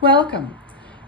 Welcome!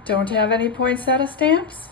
Don't have any poinsettia stamps?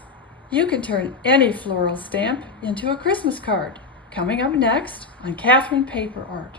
You can turn any floral stamp into a Christmas card. Coming up next on Catherine Paper Art.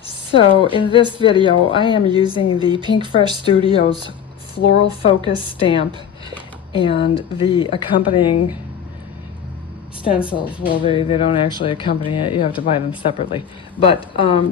So in this video I am using the Pinkfresh Studios Floral Focus stamp and the accompanying stencils. Well, they don't actually accompany it, you have to buy them separately. But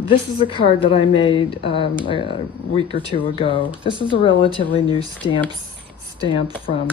this is a card that I made a week or two ago. This is a relatively new stamp from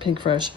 Pinkfresh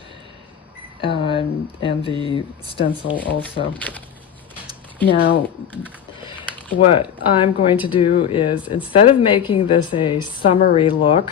and the stencil also. Now, what I'm going to do is, instead of making this a summery look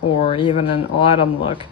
or even an autumn look,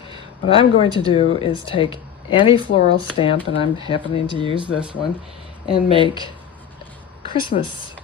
what I'm going to do is take any floral stamp, and I'm happening to use this one, and make Christmas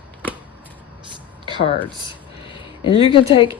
cards. And you can take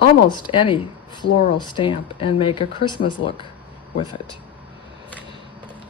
almost any floral stamp and make a Christmas look with it.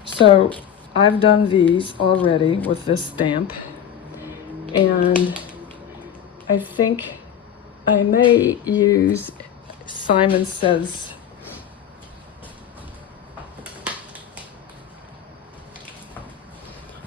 So I've done these already with this stamp, and I think I may use Simon Says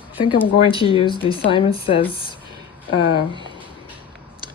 I think I'm going to use the Simon Says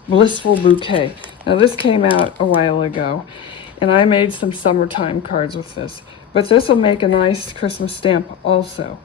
Blissful Bouquet. Now this came out a while ago, and I made some summertime cards with this. But this will make a nice Christmas stamp also.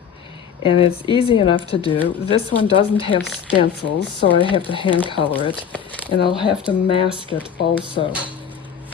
And it's easy enough to do. This one doesn't have stencils, so I have to hand color it, and I'll have to mask it also.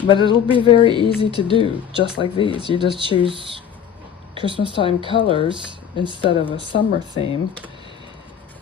But it'll be very easy to do, just like these. You just choose Christmas time colors instead of a summer theme.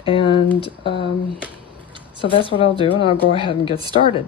And so that's what I'll do, and I'll go ahead and get started.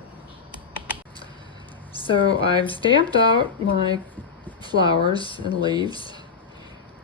So I've stamped out my flowers and leaves,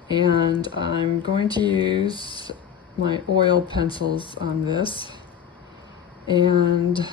and I'm going to use my oil pencils on this, and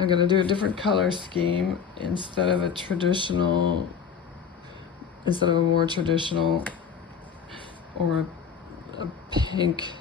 I'm going to do a different color scheme instead of a more traditional or a pink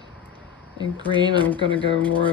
and green. I'm going to go more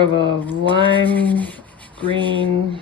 of a lime green,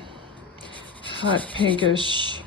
hot pinkish,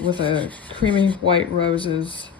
with a creamy white roses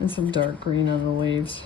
and some dark green on the leaves.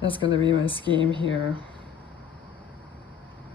That's going to be my scheme here,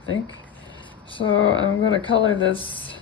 I think. So I'm going to color this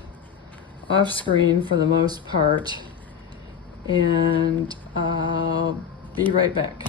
off screen for the most part, and I'll be right back.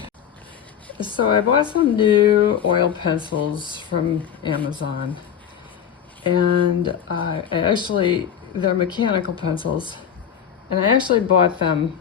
So I bought some new oil pencils from Amazon, and they're mechanical pencils, and I actually bought them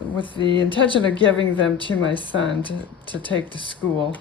with the intention of giving them to my son to take to school.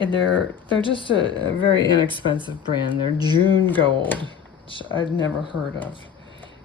And they're just a very inexpensive brand. They're June Gold, which I'd never heard of.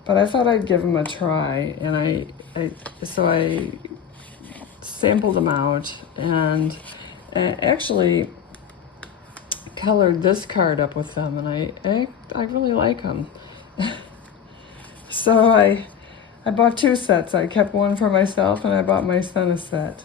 But I thought I'd give them a try, and so I sampled them out, and I actually colored this card up with them, and I really like them. So I bought two sets. I kept one for myself, and I bought my son a set.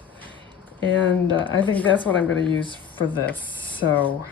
And I think that's what I'm going to use for this. So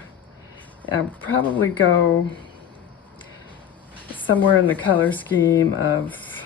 I'll probably go somewhere in the color scheme of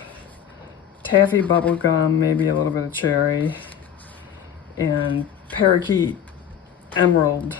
taffy bubblegum, maybe a little bit of cherry, and parakeet emerald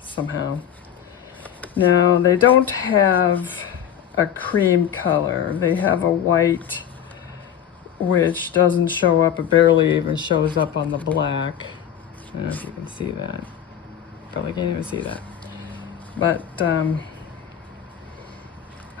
somehow. Now, they don't have a cream color. They have a white, which doesn't show up. It barely even shows up on the black. I don't know if you can see that. Probably can't even see that. But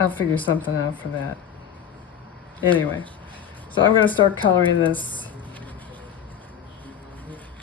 I'll figure something out for that. Anyway, so I'm going to start coloring this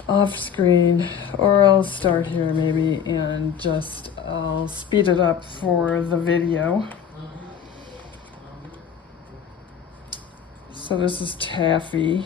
off screen, or I'll start here maybe, and I'll speed it up for the video. So this is taffy.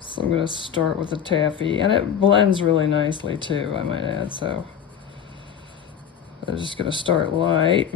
So I'm going to start with the taffy, and it blends really nicely too, I might add. So I'm just going to start light,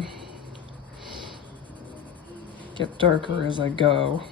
get darker as I go.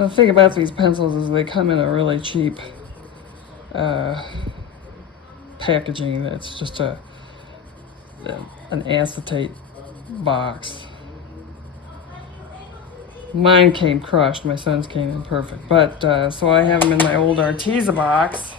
The thing about these pencils is they come in a really cheap packaging. That's just an acetate box. Mine came crushed. My son's came in perfect. But so I have them in my old Arteza box.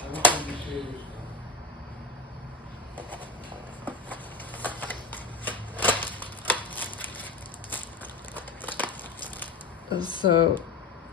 So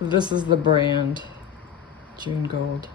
this is the brand, June Gold.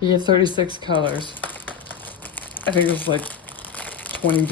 You get 36 colors. I think it's like $20.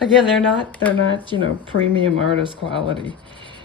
Again, they're not, you know, premium artist quality.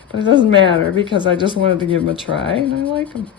But it doesn't matter because I just wanted to give them a try and I like them.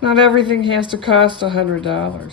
Not everything has to cost $100.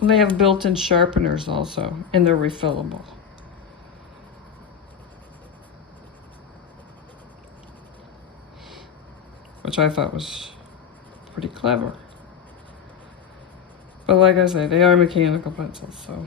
And they have built-in sharpeners also, and they're refillable. Which I thought was pretty clever. But like I say, they are mechanical pencils, so.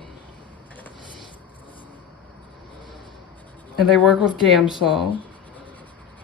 And they work with Gamsol,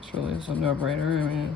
which really is a no-brainer. I mean,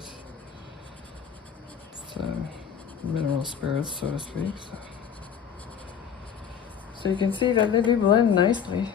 it's mineral spirits, so to speak. So you can see that they do blend nicely.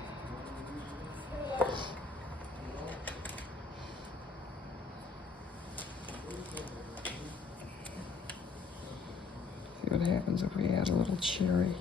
See what happens if we add a little cherry.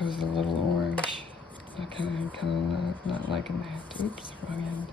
Goes a little orange. I kind of not liking that. Oops, wrong end.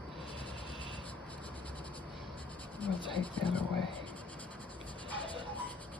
We'll take that away.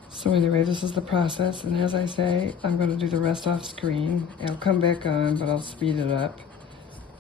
So anyway, this is the process, and as I say, I'm going to do the rest off screen. I'll come back on, but I'll speed it up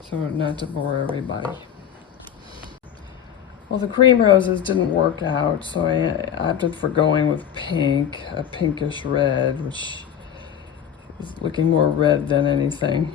so not to bore everybody. Well, the cream roses didn't work out, so I opted for going with pink, a pinkish red, which is looking more red than anything.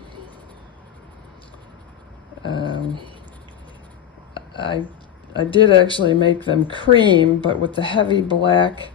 I did actually make them cream, but with the heavy black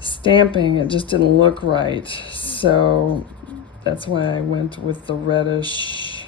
stamping, it just didn't look right. So that's why I went with the reddish,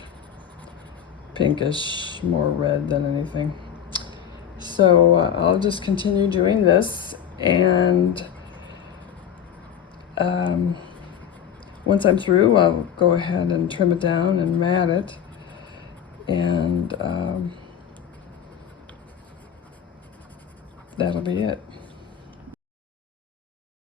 pinkish, more red than anything. So I'll just continue doing this, and once I'm through, I'll go ahead and trim it down and mat it, and that'll be it.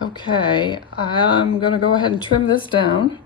Okay, I'm gonna go ahead and trim this down,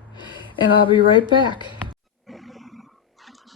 and I'll be right back.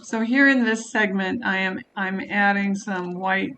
So here in this segment, I'm adding some white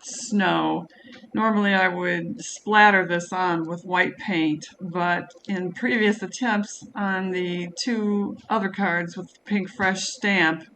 snow. Normally I would splatter this on with white paint, but in previous attempts on the two other cards with the Pinkfresh stamp,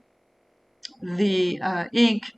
the ink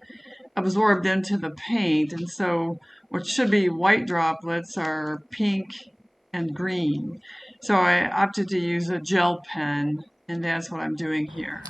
absorbed into the paint, and so what should be white droplets are pink and green. So I opted to use a gel pen, and that's what I'm doing here.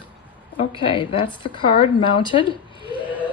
Okay, that's the card mounted,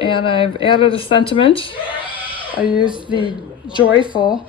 and I've added a sentiment. I used the Joyful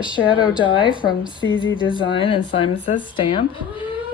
shadow die from CZ Design and Simon Says Stamp,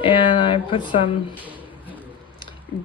and I put some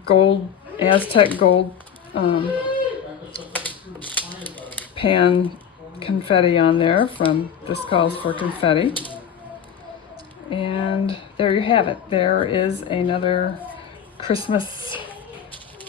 gold, Aztec gold pan confetti on there from This Calls for Confetti. And there you have it. There is another Christmas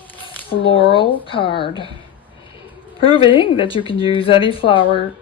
floral card, proving that you can use any flower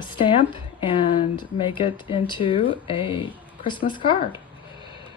stamp and make it into a Christmas card.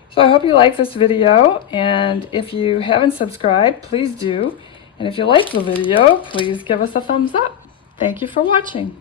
So I hope you like this video, and if you haven't subscribed, please do. And if you like the video, please give us a thumbs up. Thank you for watching.